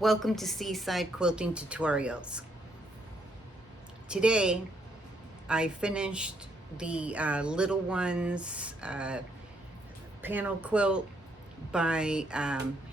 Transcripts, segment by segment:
Welcome to Seaside Quilting Tutorials. Today I finished the Little Ones panel quilt by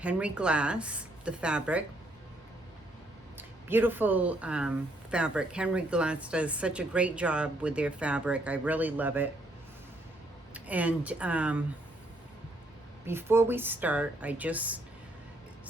Henry Glass, the fabric. Beautiful fabric. Henry Glass does such a great job with their fabric. I really love it. And before we start,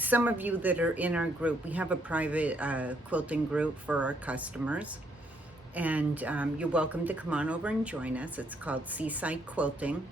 some of you that are in our group, we have a private quilting group for our customers, and you're welcome to come on over and join us. It's called Seaside Quilting.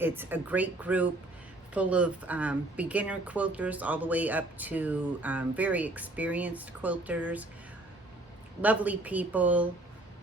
It's a great group full of beginner quilters all the way up to very experienced quilters. Lovely people.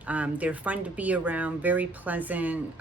They're fun to be around, very pleasant,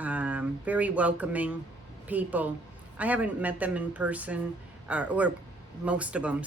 very welcoming people. I haven't met them in person, or most of them.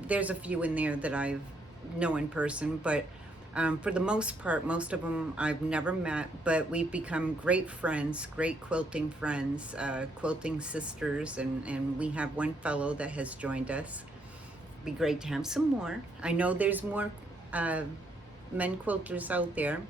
There's a few in there that I know in person, but for the most part, most of them I've never met, but we've become great friends, great quilting friends, quilting sisters, and we have one fellow that has joined us. Be great to have some more. I know there's more men quilters out there,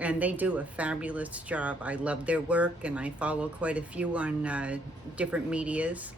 and they do a fabulous job. I love their work, and I follow quite a few on different medias.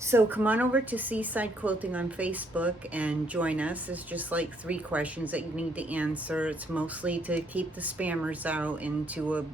So come on over to Seaside Quilting on Facebook and join us. There's just like 3 questions that you need to answer. It's mostly to keep the spammers out and to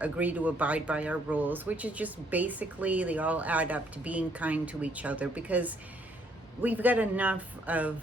agree to abide by our rules, which is just basically, they all add up to being kind to each other, because we've got enough of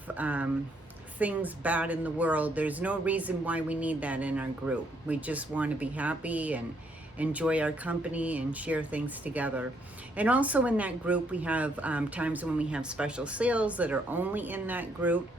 things bad in the world. There's no reason why we need that in our group. We just want to be happy and enjoy our company and share things together. And also in that group, we have times when we have special sales that are only in that group.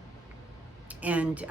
And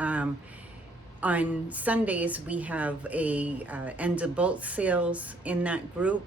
on Sundays, we have a ends of bolt sales in that group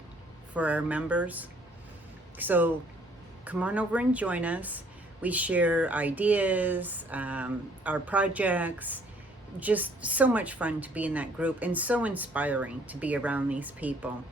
for our members. So come on over and join us. We share ideas, our projects. Just so much fun to be in that group, and so inspiring to be around these people.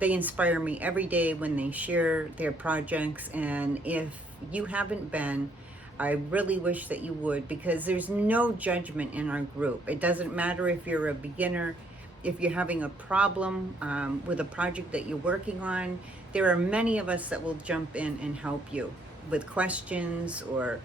They inspire me every day when they share their projects, and if you haven't been, I really wish that you would, because there's no judgment in our group. It doesn't matter if you're a beginner, if you're having a problem with a project that you're working on. There are many of us that will jump in and help you with questions, or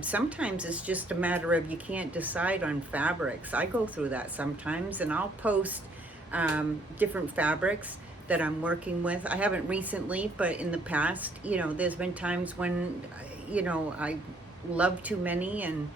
sometimes it's just a matter of you can't decide on fabrics. I go through that sometimes, and I'll post different fabrics that I'm working with. I haven't recently, but in the past, there's been times when, I love too many, and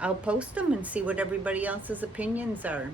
I'll post them and see what everybody else's opinions are.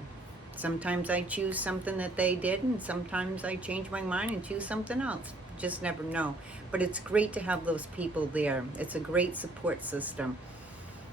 Sometimes I choose something that they did, and sometimes I change my mind and choose something else. Just never know. But it's great to have those people there. It's a great support system.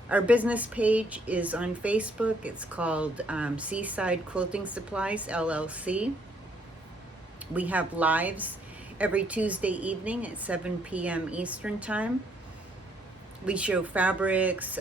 Our business page is on Facebook. It's called Seaside Quilting Supplies LLC. We have lives every Tuesday evening at 7 p.m. Eastern Time. We show fabrics,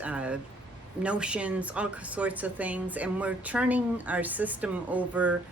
notions, all sorts of things, and we're turning our system over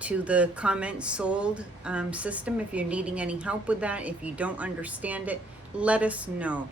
to the comment sold system. If you're needing any help with that, if you don't understand it, let us know.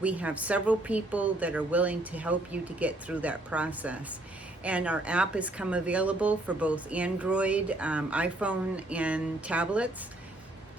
We have several people that are willing to help you to get through that process. And our app has come available for both Android, iPhone, and tablets.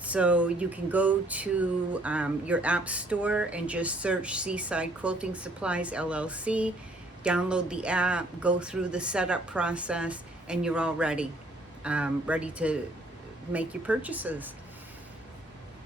So you can go to your app store and just search Seaside Quilting Supplies LLC, download the app, go through the setup process, and you're all ready to make your purchases.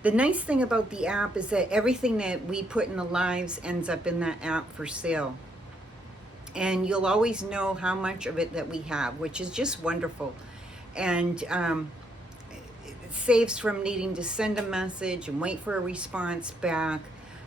The nice thing about the app is that everything that we put in the lives ends up in that app for sale. And you'll always know how much of it that we have, which is just wonderful. And it saves from needing to send a message and wait for a response back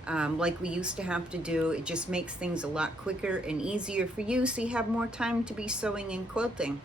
like we used to have to do. It just makes things a lot quicker and easier for you, so you have more time to be sewing and quilting.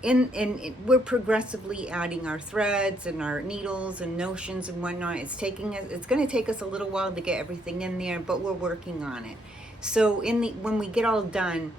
We're progressively adding our threads and our needles and notions and whatnot. It's going to take us a little while to get everything in there, but we're working on it. So when we get all done,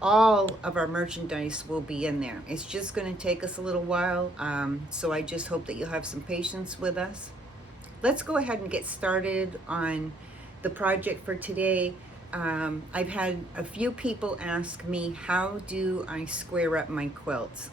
all of our merchandise will be in there. It's just going to take us a little while, so I just hope that you'll have some patience with us. Let's go ahead and get started on the project for today. I've had a few people ask me, how do I square up my quilts?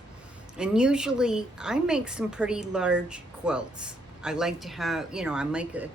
And usually I make some pretty large quilts. I like to have, I make a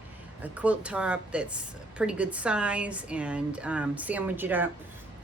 quilt top that's pretty good size and sandwich it up.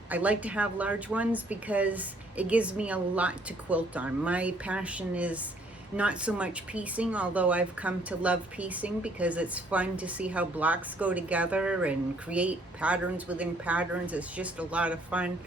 I like to have large ones because it gives me a lot to quilt on. My passion is not so much piecing, although I've come to love piecing because it's fun to see how blocks go together and create patterns within patterns. It's just a lot of fun.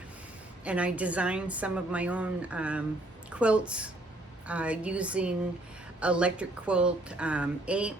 And I designed some of my own quilts using Electric Quilt 8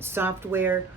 software.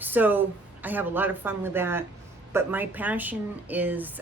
So I have a lot of fun with that. But my passion is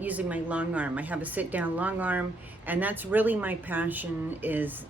using my long arm. I have a sit-down long arm, and that's really my passion, is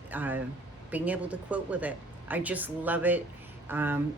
being able to quilt with it. I just love it.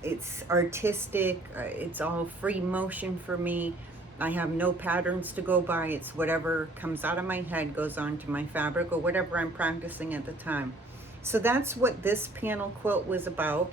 It's artistic. It's all free motion for me. I have no patterns to go by. It's whatever comes out of my head goes onto my fabric or whatever I'm practicing at the time. So that's what this panel quilt was about.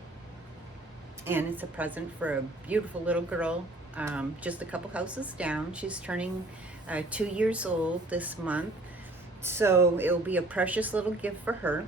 And it's a present for a beautiful little girl. Just a couple houses down. She's turning 2 years old this month, so it'll be a precious little gift for her.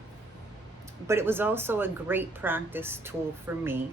But it was also a great practice tool for me.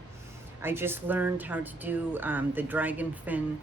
I just learned how to do the dragon fin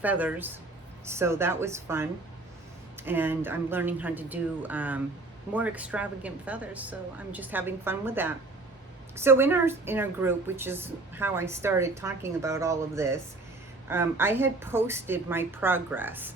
feathers, so that was fun. And I'm learning how to do more extravagant feathers, so I'm just having fun with that. So in our group, which is how I started talking about all of this, I had posted my progress,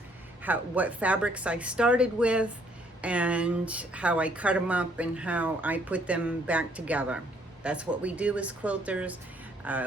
what fabrics I started with, and how I cut them up and how I put them back together. That's what we do as quilters.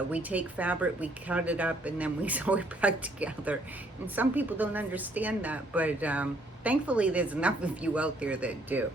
We take fabric, we cut it up, and then we sew it back together. And some people don't understand that, but thankfully there's enough of you out there that do.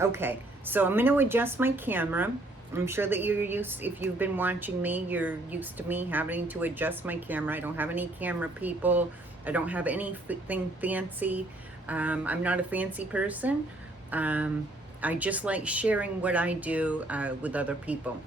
Okay, so I'm going to adjust my camera. I'm sure that you're used, if you've been watching me, you're used to me having to adjust my camera. I don't have any camera people. I don't have anything fancy. I'm not a fancy person. I just like sharing what I do with other people.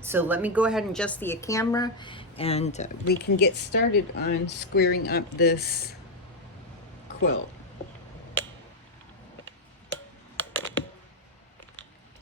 So let me go ahead and adjust the camera, and we can get started on squaring up this quilt.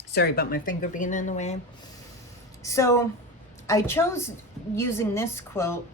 Sorry about my finger being in the way. So I chose using this quilt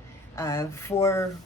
for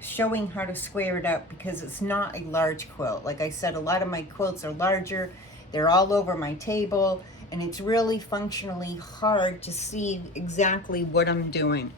showing how to square it up because it's not a large quilt. Like I said, a lot of my quilts are larger. They're all over my table, and it's really functionally hard to see exactly what I'm doing.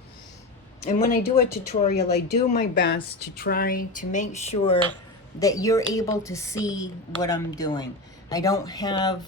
And when I do a tutorial, I do my best to try to make sure that you're able to see what I'm doing. I don't have,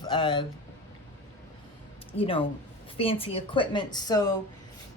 fancy equipment,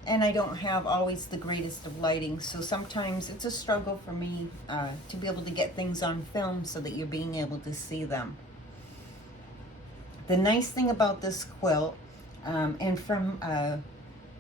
and I don't have always the greatest of lighting, so sometimes it's a struggle for me to be able to get things on film so that you're being able to see them. The nice thing about this quilt, and from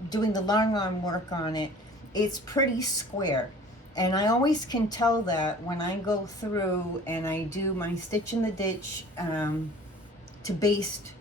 doing the long arm work on it, it's pretty square. And I always can tell that when I go through and I do my stitch in the ditch to baste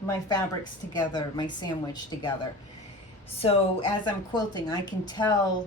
my fabrics together, my sandwich together. So as I'm quilting, I can tell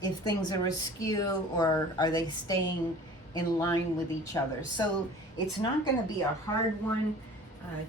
if things are askew or are they staying in line with each other. So it's not going to be a hard one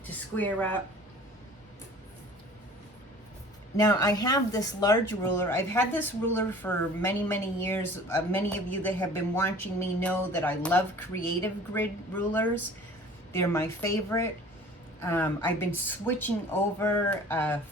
to square up. Now I have this large ruler. I've had this ruler for many, many years. Many of you that have been watching me know that I love creative grid rulers. They're my favorite. I've been switching over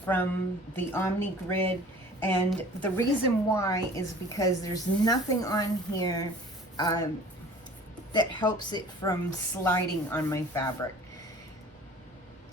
from the Omni Grid, and the reason why is because there's nothing on here that helps it from sliding on my fabric.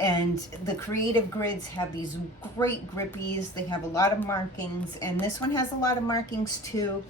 And the creative grids have these great grippies. They have a lot of markings, and this one has a lot of markings too,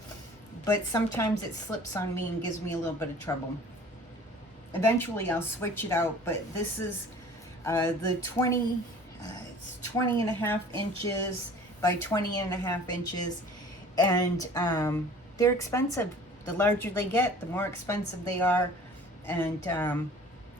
but sometimes it slips on me and gives me a little bit of trouble. Eventually I'll switch it out, but this is the 20, it's 20.5 inches by 20.5 inches, and they're expensive. the larger they get, the more expensive they are. And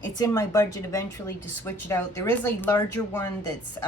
it's in my budget eventually to switch it out. There is a larger one that's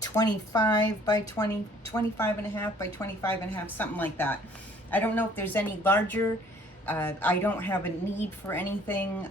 25 by 20, 25 and a half by 25 and a half, something like that. I don't know if there's any larger. I don't have a need for anything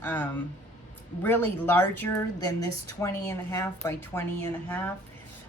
really larger than this 20 and a half by 20 and a half.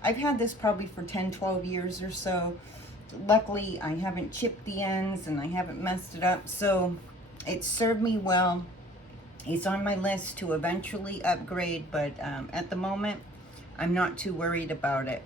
I've had this probably for 10, 12 years or so. Luckily, I haven't chipped the ends and I haven't messed it up, so it served me well. It's on my list to eventually upgrade, but at the moment, I'm not too worried about it.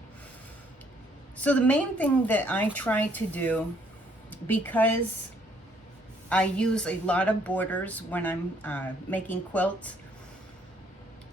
So the main thing that I try to do, because I use a lot of borders when I'm making quilts,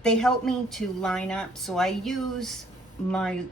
they help me to line up. So I use my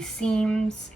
seams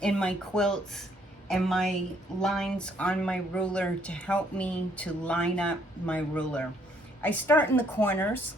in my quilts and my lines on my ruler to help me to line up my ruler. I start in the corners,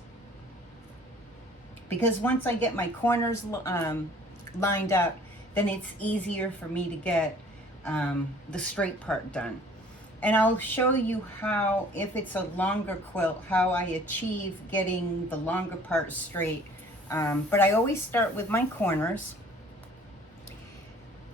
because once I get my corners lined up, then it's easier for me to get the straight part done. And I'll show you how, if it's a longer quilt, how I achieve getting the longer part straight. But I always start with my corners.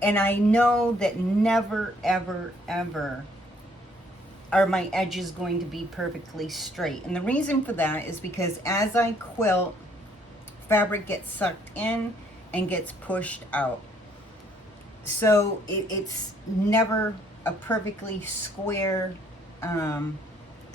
And I know that never, ever, ever are my edges going to be perfectly straight. And the reason for that is because as I quilt, fabric gets sucked in and gets pushed out. So it's never a perfectly square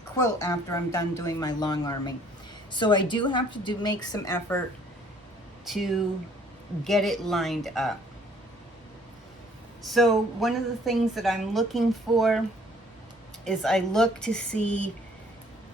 quilt after I'm done doing my long arming. So I do have to make some effort to get it lined up. So one of the things that I'm looking for is I look to see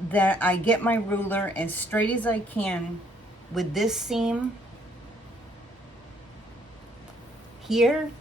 that I get my ruler as straight as I can with this seam here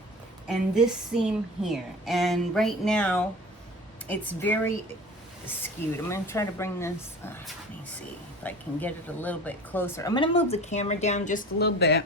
and this seam here. And right now it's very skewed. I'm going to try to bring this, let me see if I can get it a little bit closer. I'm going to move the camera down just a little bit,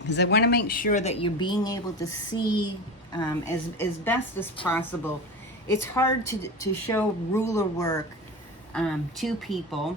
because I want to make sure that you're being able to see as best as possible. It's hard to show ruler work to people.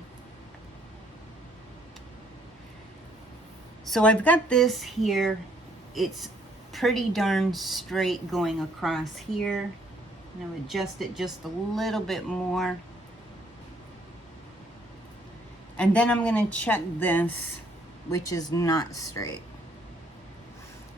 So I've got this here. It's pretty darn straight going across here. I'm going to adjust it just a little bit more. And then I'm going to check this, which is not straight.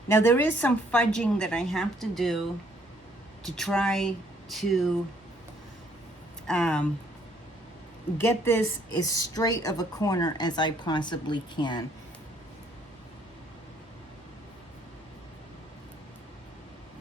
Now there is some fudging that I have to do to try to get this as straight of a corner as I possibly can.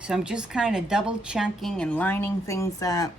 So I'm just kind of double checking and lining things up.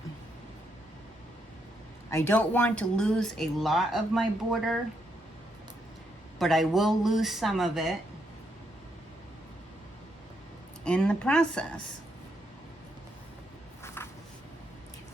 I don't want to lose a lot of my border, but I will lose some of it in the process.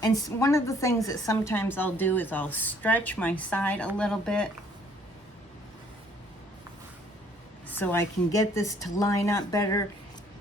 And one of the things that sometimes I'll do is I'll stretch my side a little bit so I can get this to line up better.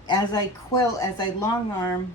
As I quilt, as I long arm,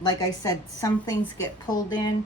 like I said, some things get pulled in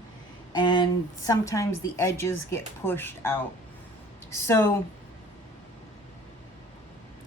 and sometimes the edges get pushed out. So,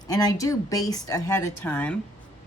and I do baste ahead of time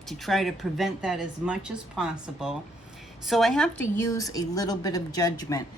to try to prevent that as much as possible. So I have to use a little bit of judgment.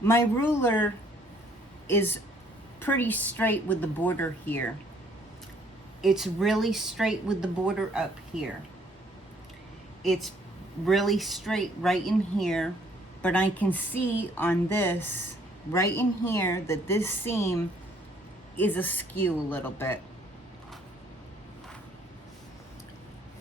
My ruler is pretty straight with the border here. It's really straight with the border up here. It's really straight right in here, but I can see on this, right in here, that this seam is askew a little bit.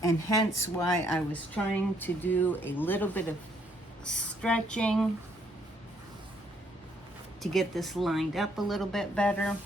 And hence why I was trying to do a little bit of stretching to get this lined up a little bit better.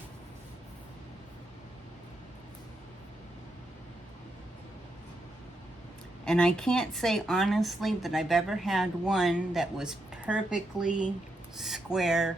And I can't say honestly that I've ever had one that was perfectly square,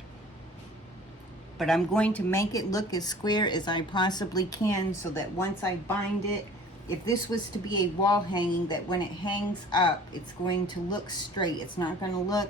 but I'm going to make it look as square as I possibly can so that once I bind it, if this was to be a wall hanging, that when it hangs up, it's going to look straight. It's not going to look,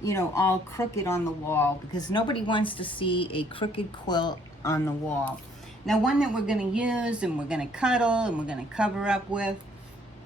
you know, all crooked on the wall, because nobody wants to see a crooked quilt on the wall. Now, one that we're going to use and we're going to cuddle and we're going to cover up with,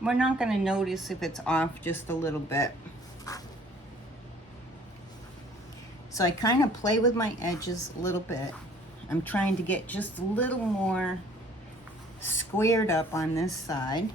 we're not going to notice if it's off just a little bit. So I kind of play with my edges a little bit. I'm trying to get just a little more squared up on this side.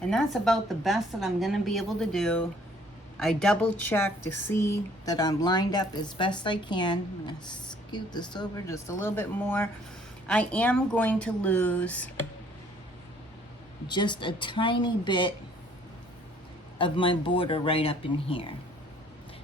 And that's about the best that I'm going to be able to do. I double check to see that I'm lined up as best I can. I'm going to scoot this over just a little bit more. I am going to lose just a tiny bit of my border right up in here.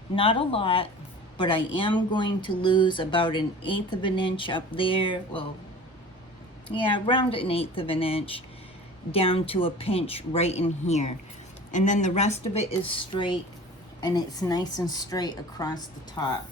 Not a lot, but I am going to lose about 1/8 of an inch up there. Well, yeah, around 1/8 of an inch down to a pinch right in here. And then the rest of it is straight, and it's nice and straight across the top.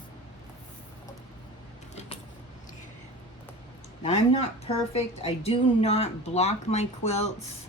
Now, I'm not perfect. I do not block my quilts.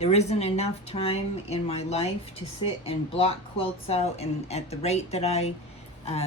There isn't enough time in my life to sit and block quilts out, and at the rate that I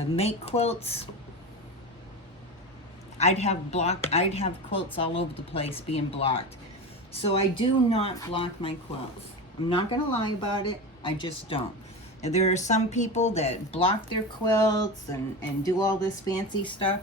make quilts, I'd have quilts all over the place being blocked. So I do not block my quilts. I'm not going to lie about it. I just don't. And there are some people that block their quilts and do all this fancy stuff.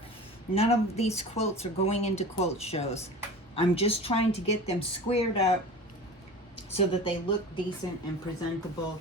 None of these quilts are going into quilt shows. I'm just trying to get them squared up so that they look decent and presentable,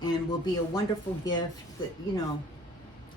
and will be a wonderful gift. That, you know,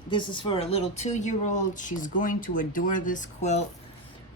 this is for a little 2-year-old. She's going to adore this quilt.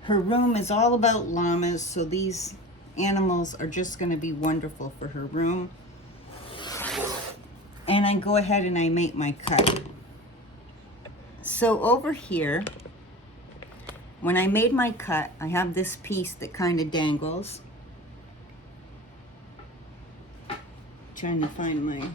Her room is all about llamas, so these animals are just going to be wonderful for her room. And I go ahead and I make my cut. So over here, when I made my cut, I have this piece that kind of dangles. Trying to find my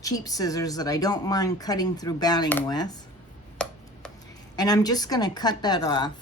cheap scissors that I don't mind cutting through batting with. And I'm just going to cut that off.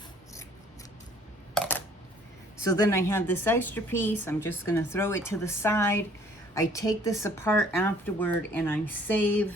So then I have this extra piece. I'm just going to throw it to the side. I take this apart afterward and I save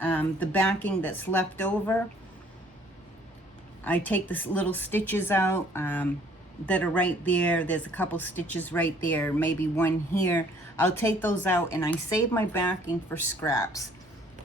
the backing that's left over. I take the little stitches out that are right there. There's a couple stitches right there, maybe one here. I'll take those out and I save my backing for scraps.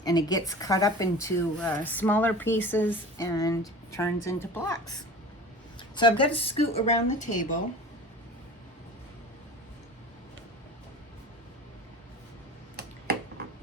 And it gets cut up into smaller pieces and turns into blocks. So I've got to scoot around the table.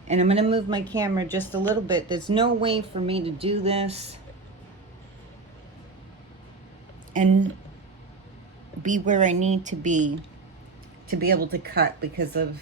And I'm going to move my camera just a little bit. There's no way for me to do this and be where I need to be able to cut, because of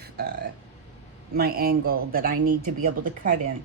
my angle that I need to be able to cut in.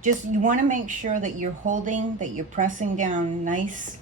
Just, you want to make sure that you're holding, that you're pressing down nice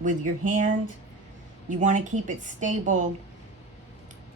with your hand. You want to keep it stable.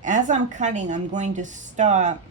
As I'm cutting, I'm going to stop,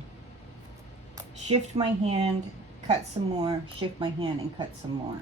shift my hand, cut some more, shift my hand and cut some more.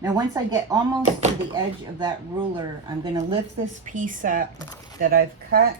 Now, once I get almost to the edge of that ruler, I'm going to lift this piece up that I've cut,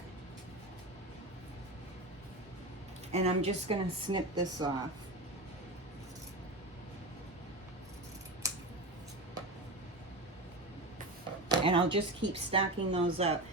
and I'm just going to snip this off. And I'll just keep stacking those up.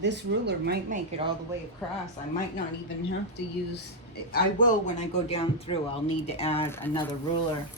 This ruler might make it all the way across. I might not even have to use, I will when I go down through. I'll need to add another ruler.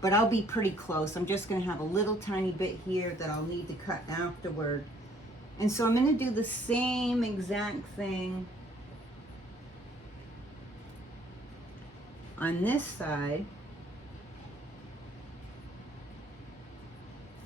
But I'll be pretty close. I'm just going to have a little tiny bit here that I'll need to cut afterward. And so I'm going to do the same exact thing on this side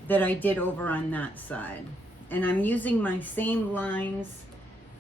that I did over on that side. And I'm using my same lines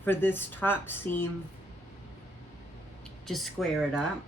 for this top seam to square it up.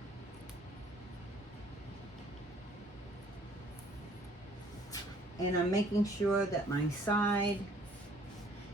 And I'm making sure that my side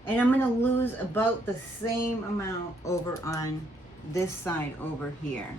And I'm gonna lose about the same amount over on this side over here.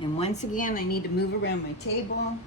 And once again, I need to move around my table.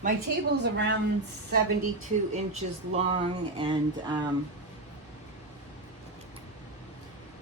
My table's around 72 inches long, and I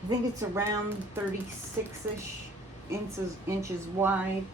think it's around 36-ish inches wide.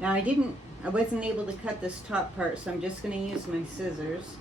Now I wasn't able to cut this top part, so I'm just going to use my scissors.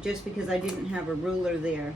Just because I didn't have a ruler there.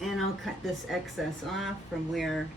And I'll cut this excess off from where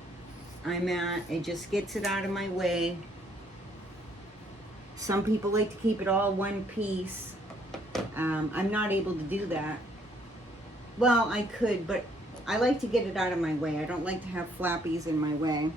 I'm at. It just gets it out of my way. Some people like to keep it all one piece. I'm not able to do that. Well, I could, but I like to get it out of my way. I don't like to have flappies in my way.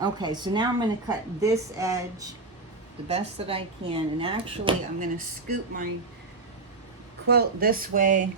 Okay, so now I'm going to cut this edge the best that I can. And actually, I'm going to scoot my quilt this way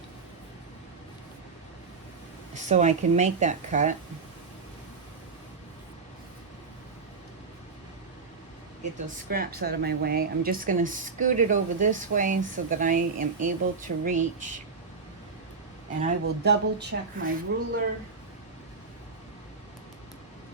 so I can make that cut. Get those scraps out of my way. I'm just going to scoot it over this way so that I am able to reach. And I will double check my ruler.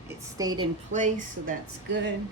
It stayed in place, so that's good.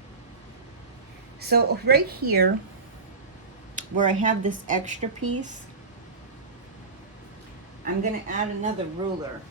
So right here, where I have this extra piece, I'm going to add another ruler.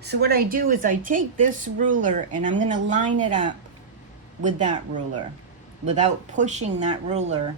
So what I do is I take this ruler and I'm going to line it up with that ruler without pushing that ruler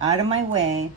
out of my way.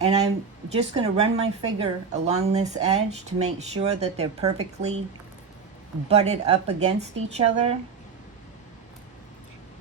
And I'm just going to run my finger along this edge to make sure that they're perfectly butted up against each other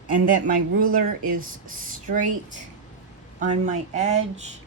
and that my ruler is straight on my edge.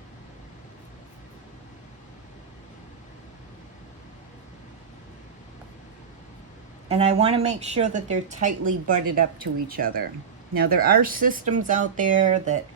And I want to make sure that they're tightly butted up to each other. Now there are systems out there that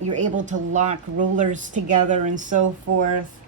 you're able to lock rulers together and so forth.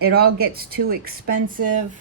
It all gets too expensive,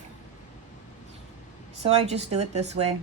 so I just do it this way.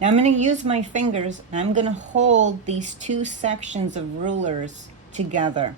Now I'm going to use my fingers and I'm going to hold these two sections of rulers together.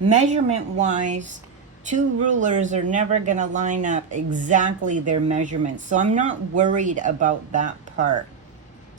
Measurement wise, two rulers are never going to line up exactly their measurements, so I'm not worried about that part.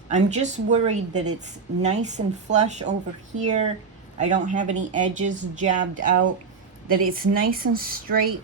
I'm just worried that it's nice and flush over here. I don't have any edges jabbed out, that it's nice and straight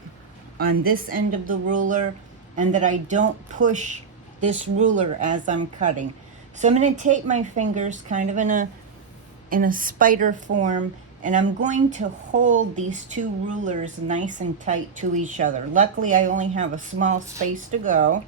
on this end of the ruler, and that I don't push this ruler as I'm cutting. So I'm going to take my fingers kind of in a spider form, and I'm going to hold these two rulers nice and tight to each other. Luckily, I only have a small space to go.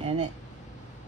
And it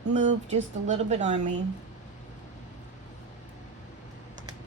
moved just a little bit on me.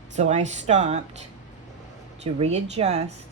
So I stopped to readjust.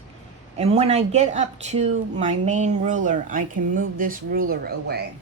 And when I get up to my main ruler, I can move this ruler away.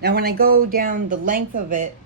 Now when I go down the length of it,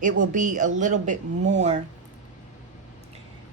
it will be a little bit more.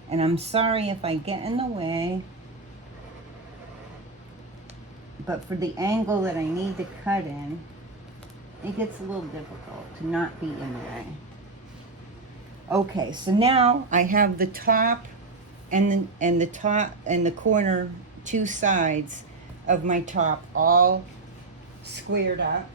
And I'm sorry if I get in the way, but for the angle that I need to cut in, it gets a little difficult to not be in the way. Okay, so now I have the top and the top and the corner, two sides of my top all squared up.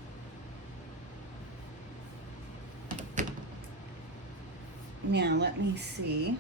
Now let me see.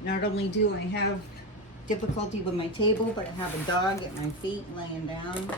Not only do I have difficulty with my table, but I have a dog at my feet laying down.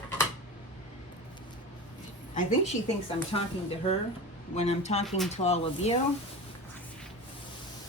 I think she thinks I'm talking to her when I'm talking to all of you.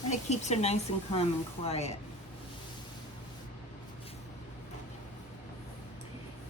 And it keeps her nice and calm and quiet.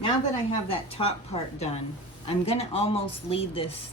Now that I have that top part done, I'm going to almost leave this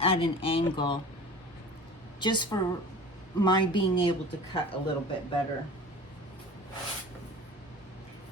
at an angle just for my being able to cut a little bit better.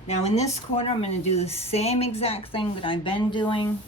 Now in this corner, I'm going to do the same exact thing that I've been doing.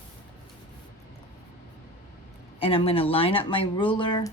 And I'm going to line up my ruler.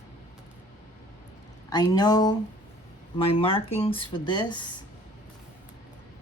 I know my markings for this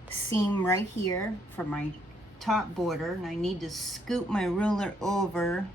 seam right here for my top border, and I need to scoop my ruler over.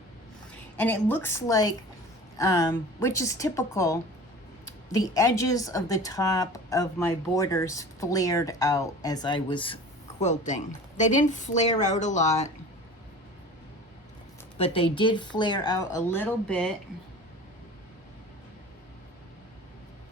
And it looks like, which is typical, the edges of the top of my borders flared out as I was quilting. They didn't flare out a lot, but they did flare out a little bit.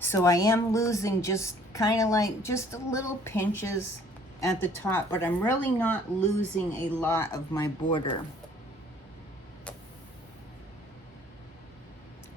So I am losing just kind of like just a little pinches at the top, but I'm really not losing a lot of my border.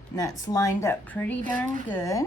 And that's lined up pretty darn good.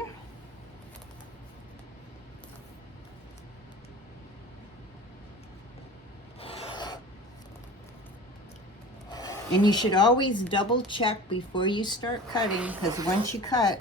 And you should always double check before you start cutting, because once you cut,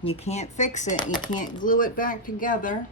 you can't fix it. You can't glue it back together.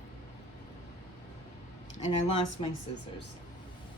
And I lost my scissors.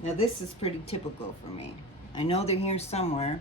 Now this is pretty typical for me. I know they're here somewhere.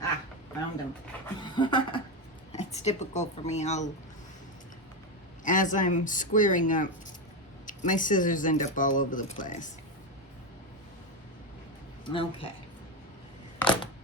Ah, found them. That's typical for me. As I'm squaring up, my scissors end up all over the place. Okay.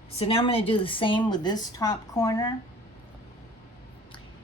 So now I'm going to do the same with this top corner.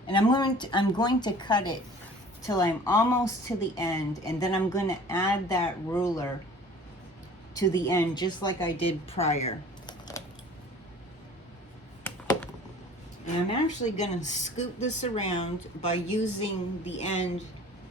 And I'm going to cut it till I'm almost to the end, and then I'm going to add that ruler to the end just like I did prior. And I'm actually going to scoop this around by using the end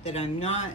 that I'm not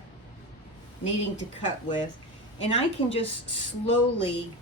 needing to cut with, and I can just slowly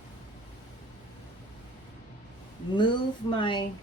move my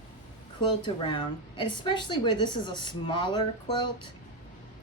quilt around, and especially where this is a smaller quilt,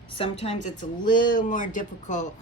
sometimes it's a little more difficult,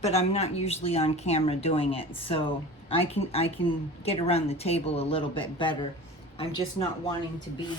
but I'm not usually on camera doing it, so I can get around the table a little bit better. I'm just not wanting to be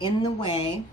in the way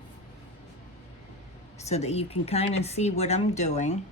so that you can kind of see what I'm doing.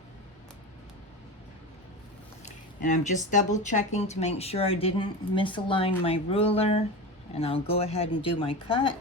And I'm just double checking to make sure I didn't misalign my ruler, and I'll go ahead and do my cut.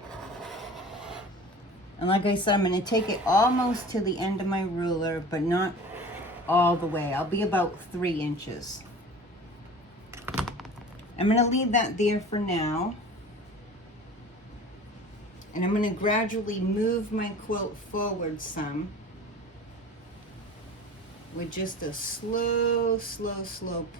And like I said, I'm going to take it almost to the end of my ruler, but not all the way. I'll be about 3 inches. I'm going to leave that there for now. And I'm going to gradually move my quilt forward some with just a slow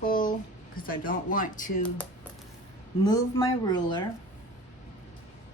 pull, because I don't want to move my ruler.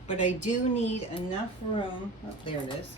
But I do need enough room, oh, there it is,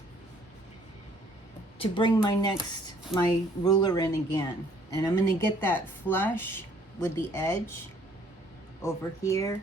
to bring my ruler in again. And I'm going to get that flush with the edge over here.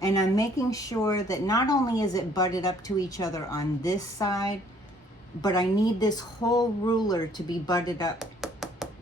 And I'm making sure that not only is it butted up to each other on this side, but I need this whole ruler to be butted up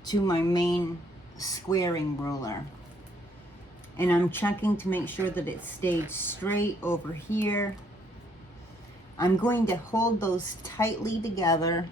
to my main squaring ruler. And I'm checking to make sure that it stayed straight over here. I'm going to hold those tightly together.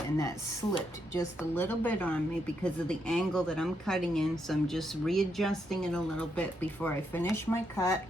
And that slipped just a little bit on me because of the angle that I'm cutting in, so I'm just readjusting it a little bit before I finish my cut.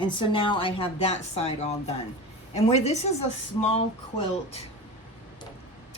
And so now I have that side all done. And where this is a small quilt,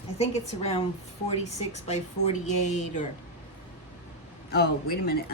I think it's around 46 by 48, or, oh, wait a minute,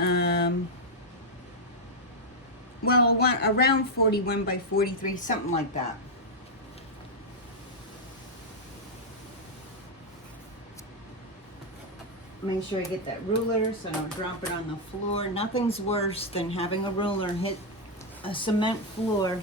well, around 41 by 43, something like that. Make sure I get that ruler so I don't drop it on the floor. Nothing's worse than having a ruler hit a cement floor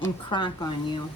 and crack on you.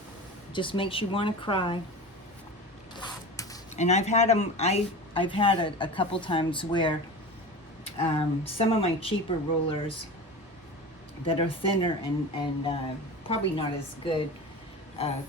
Just makes you want to cry. And I've had them, I've had a couple times where some of my cheaper rulers that are thinner and probably not as good,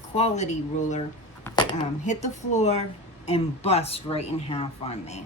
quality ruler hit the floor and bust right in half on me.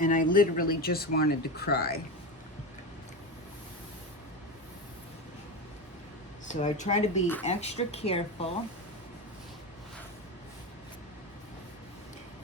And I literally just wanted to cry. So I try to be extra careful.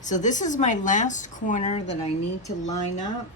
So this is my last corner that I need to line up.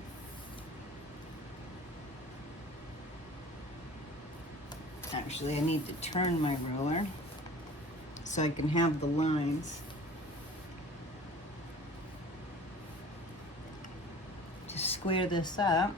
Actually, I need to turn my ruler so I can have the lines. Just square this up.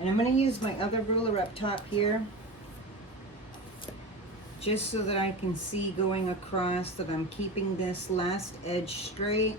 And I'm going to use my other ruler up top here, just so that I can see going across that I'm keeping this last edge straight.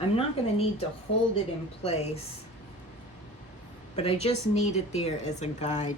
I'm not going to need to hold it in place, but I just need it there as a guide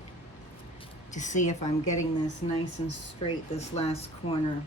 to see if I'm getting this nice and straight, this last corner.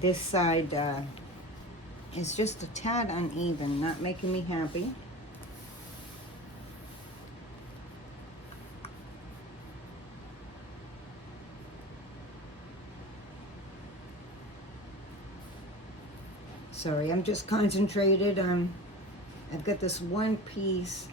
This side is just a tad uneven, not making me happy. Sorry, I'm just concentrated on, I've got this one piece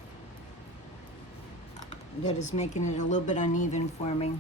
that is making it a little bit uneven for me.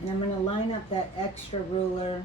And I'm going to line up that extra ruler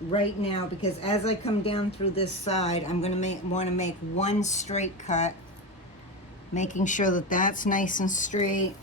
right now, because as I come down through this side, I'm going to want to make one straight cut, making sure that that's nice and straight.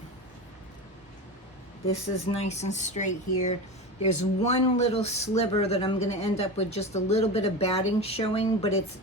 This is nice and straight here. There's one little sliver that I'm going to end up with just a little bit of batting showing, but it's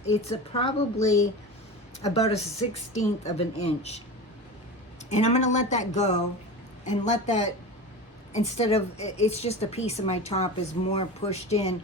probably about 1/16 of an inch. And I'm going to let that go and let that, instead of, it's just a piece of my top is more pushed in.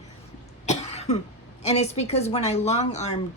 And it's because when I long armed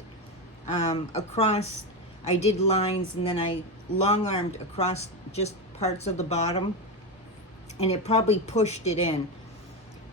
across, I did lines and then I long armed across just parts of the bottom, and it probably pushed it in.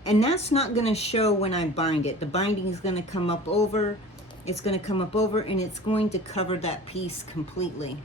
And that's not going to show when I bind it. The binding is going to come up over, it's going to come up over, and it's going to cover that piece completely.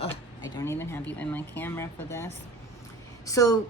Oh, I don't even have you in my camera for this. So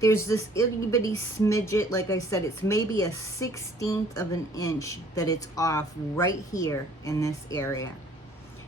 there's this itty bitty smidget, like I said, it's maybe 1/16 of an inch that it's off right here in this area.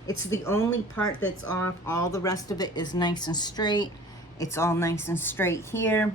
It's the only part that's off. All the rest of it is nice and straight. It's all nice and straight here.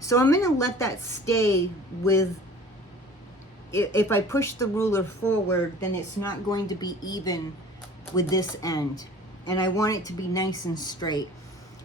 So I'm going to let that stay with, if I push the ruler forward, then it's not going to be even with this end. And I want it to be nice and straight.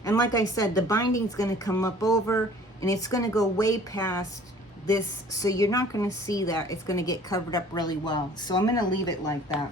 And like I said, the binding's going to come up over, and it's going to go way past this, so you're not going to see that. It's going to get covered up really well. So I'm going to leave it like that.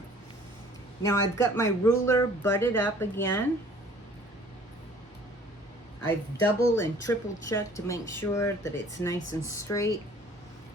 Now I've got my ruler butted up again. I've double and triple checked to make sure that it's nice and straight.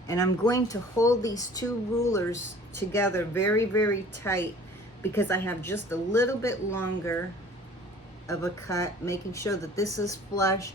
And I'm going to hold these two rulers together very, very tight, because I have just a little bit longer of a cut, making sure that this is flush.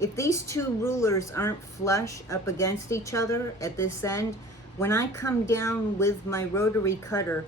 If these two rulers aren't flush up against each other at this end, when I come down with my rotary cutter,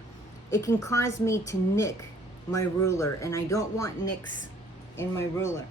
it can cause me to nick my ruler, and I don't want nicks in my ruler.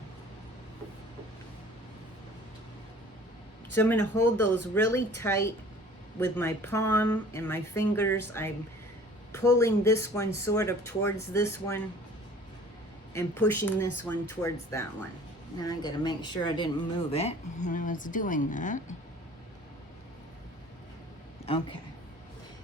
So I'm going to hold those really tight with my palm and my fingers. I'm pulling this one sort of towards this one and pushing this one towards that one. Now I got to make sure I didn't move it when I was doing that. Okay.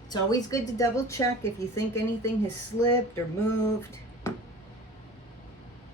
It's always good to double check if you think anything has slipped or moved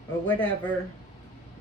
or whatever.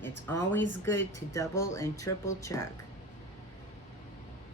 It's always good to double and triple check,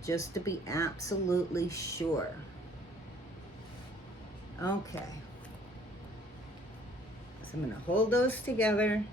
just to be absolutely sure. Okay. So I'm going to hold those together.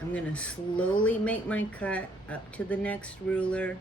I'm going to slowly make my cut up to the next ruler.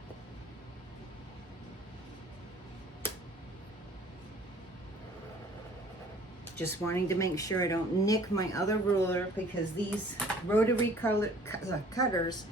Just wanting to make sure I don't nick my other ruler, because these rotary cutters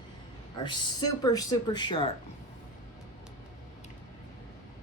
are super, super sharp.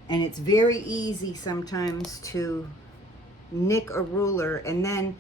And it's very easy sometimes to nick a ruler, and then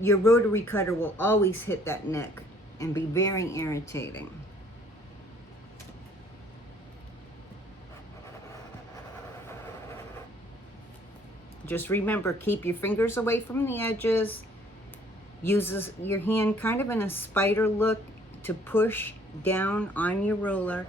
your rotary cutter will always hit that nick and be very irritating. Just remember, keep your fingers away from the edges. Use your hand kind of in a spider look to push down on your ruler,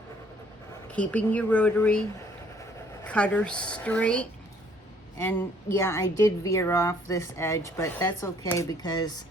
keeping your rotary cutter straight. And yeah, I did veer off this edge, but that's okay because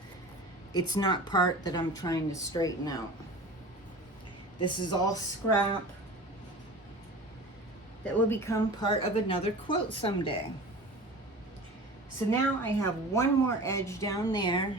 it's not part that I'm trying to straighten out. This is all scrap that will become part of another quilt someday. So now I have one more edge down there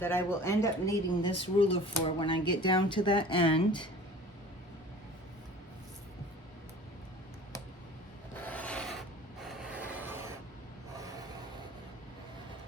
that I will end up needing this ruler for when I get down to that end.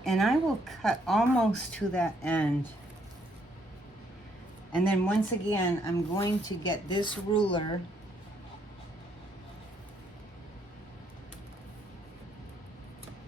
And I will cut almost to that end. And then once again, I'm going to get this ruler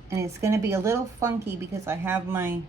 and it's going to be a little funky because I have my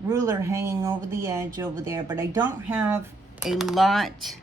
ruler hanging over the edge over there, but I don't have a lot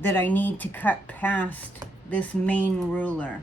that I need to cut past this main ruler.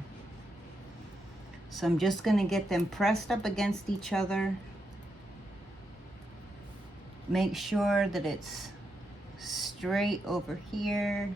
So I'm just going to get them pressed up against each other. Make sure that it's straight over here.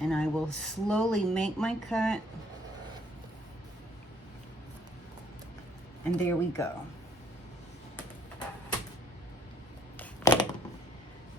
And I will slowly make my cut. And there we go.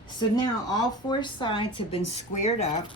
So now all four sides have been squared up.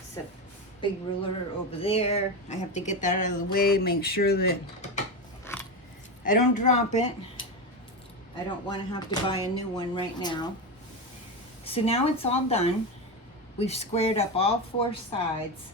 Set big ruler over there. I have to get that out of the way, make sure that I don't drop it. I don't want to have to buy a new one right now. So now it's all done. We've squared up all four sides.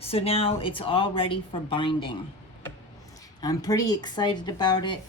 So now it's all ready for binding. I'm pretty excited about it.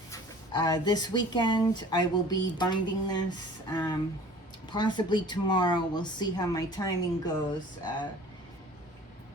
This weekend I will be binding this, possibly tomorrow. We'll see how my timing goes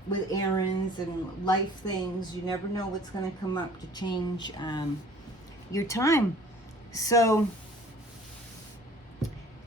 with errands and life things. You never know what's going to come up to change your time. So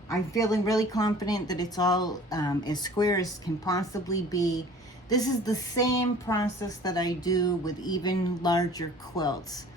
I'm feeling really confident that it's all as square as can possibly be. This is the same process that I do with even larger quilts.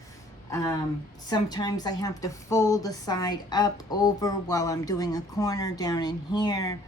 Sometimes I have to fold the side up over while I'm doing a corner down in here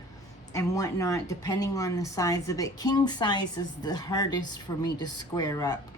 and whatnot, depending on the size of it. King size is the hardest for me to square up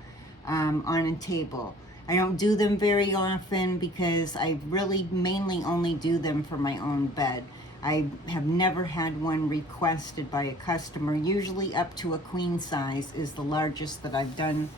on a table. I don't do them very often because I really mainly only do them for my own bed. I have never had one requested by a customer. Usually up to a queen size is the largest that I've done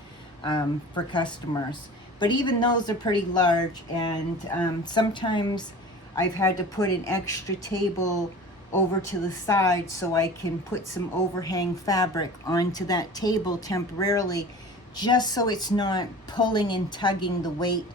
for customers. But even those are pretty large, and sometimes I've had to put an extra table over to the side so I can put some overhang fabric onto that table temporarily, just so it's not pulling and tugging the weight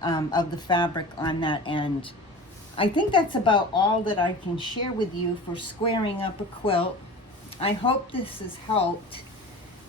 of the fabric on that end. I think that's about all that I can share with you for squaring up a quilt. I hope this has helped.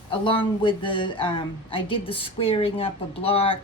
Along with the, I did the squaring up a block.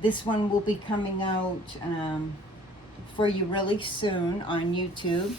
This one will be coming out for you really soon on YouTube.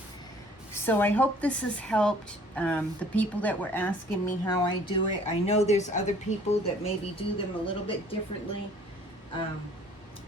So I hope this has helped the people that were asking me how I do it. I know there's other people that maybe do them a little bit differently.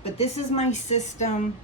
But this is my system,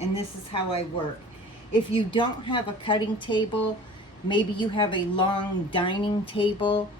and this is how I work. If you don't have a cutting table, maybe you have a long dining table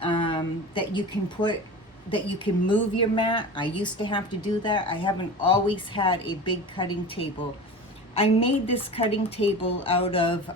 that you can move your mat. I used to have to do that. I haven't always had a big cutting table. I made this cutting table out of,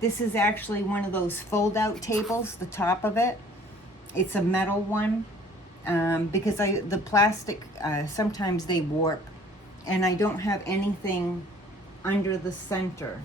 this is actually one of those fold-out tables, the top of it. It's a metal one because the plastic, sometimes they warp and I don't have anything under the center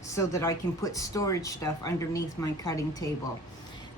so that I can put storage stuff underneath my cutting table.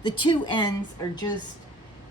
The two ends are just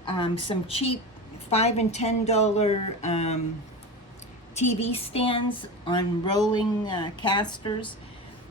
some cheap $5 and $10 TV stands on rolling casters.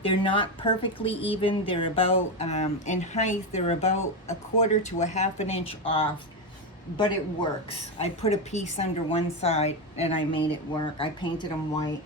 They're not perfectly even. They're about, in height, they're about 1/4 to 1/2 inch off, but it works. I put a piece under one side and I made it work. I painted them white.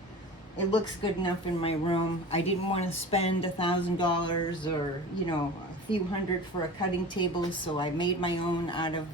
It looks good enough in my room. I didn't want to spend $1,000 or, you know, a few hundred for a cutting table, so I made my own out of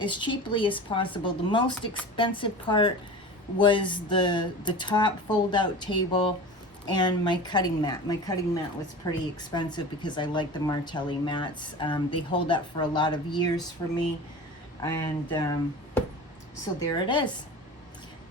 as cheaply as possible. The most expensive part was the top fold-out table and my cutting mat. My cutting mat was pretty expensive because I like the Martelli mats. They hold up for a lot of years for me, and so there it is.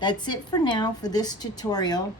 That's it for now for this tutorial.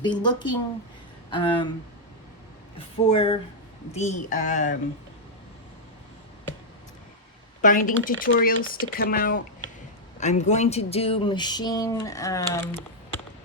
Be looking for the binding tutorials to come out. I'm going to do machine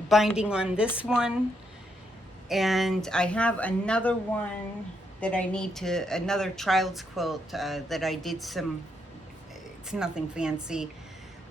binding on this one, and I have another one that I need to, another child's quilt that I did some, it's nothing fancy,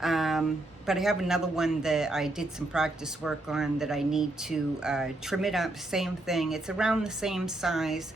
but I have another one that I did some practice work on that I need to trim it up. Same thing, it's around the same size.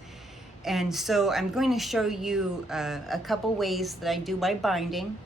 And so I'm going to show you a couple ways that I do my binding.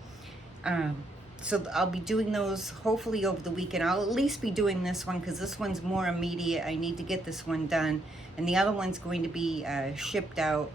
So I'll be doing those hopefully over the weekend. I'll at least be doing this one because this one's more immediate. I need to get this one done. And the other one's going to be shipped out.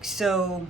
So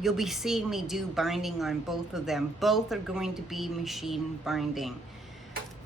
you'll be seeing me do binding on both of them. Both are going to be machine binding.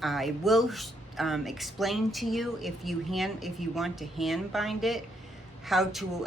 I will explain to you if you want to hand bind it, how to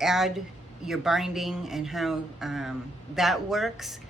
add your binding and how that works.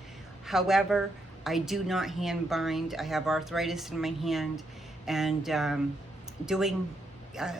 However, I do not hand bind. I have arthritis in my hand, and doing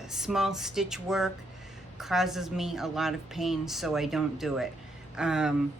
small stitch work causes me a lot of pain, so I don't do it. In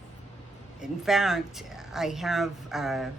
fact, I have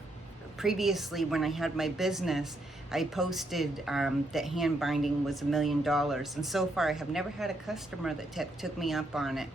previously, when I had my business, I posted that hand binding was $1 million, and so far I have never had a customer that took me up on it,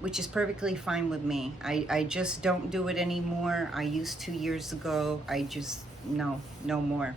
which is perfectly fine with me. I just don't do it anymore. I used 2 years ago. I just, no more.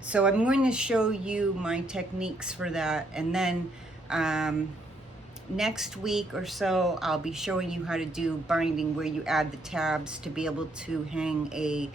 So I'm going to show you my techniques for that, and then next week or so I'll be showing you how to do binding where you add the tabs to be able to hang a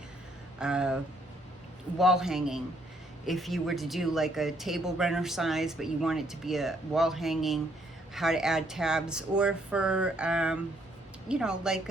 wall hanging. If you were to do like a table runner size but you want it to be a wall hanging, how to add tabs, or for you know, like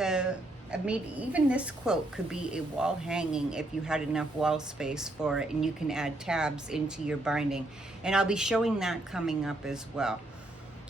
maybe even this quilt could be a wall hanging if you had enough wall space for it, and you can add tabs into your binding, and I'll be showing that coming up as well,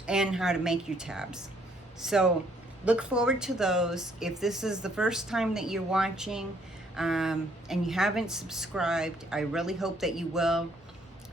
and how to make your tabs. So look forward to those. If this is the first time that you're watching and you haven't subscribed, I really hope that you will.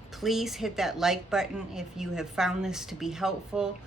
Please hit that like button if you have found this to be helpful.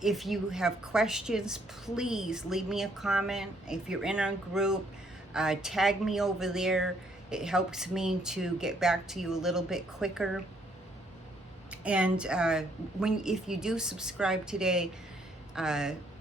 If you have questions, please leave me a comment. If you're in our group, tag me over there. It helps me to get back to you a little bit quicker. And if you do subscribe today,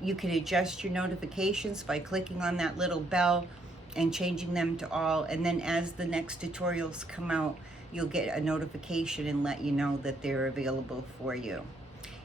you can adjust your notifications by clicking on that little bell and changing them to all, and then as the next tutorials come out, you'll get a notification and let you know that they're available for you.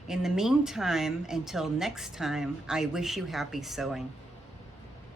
In the meantime, until next time, I wish you happy sewing.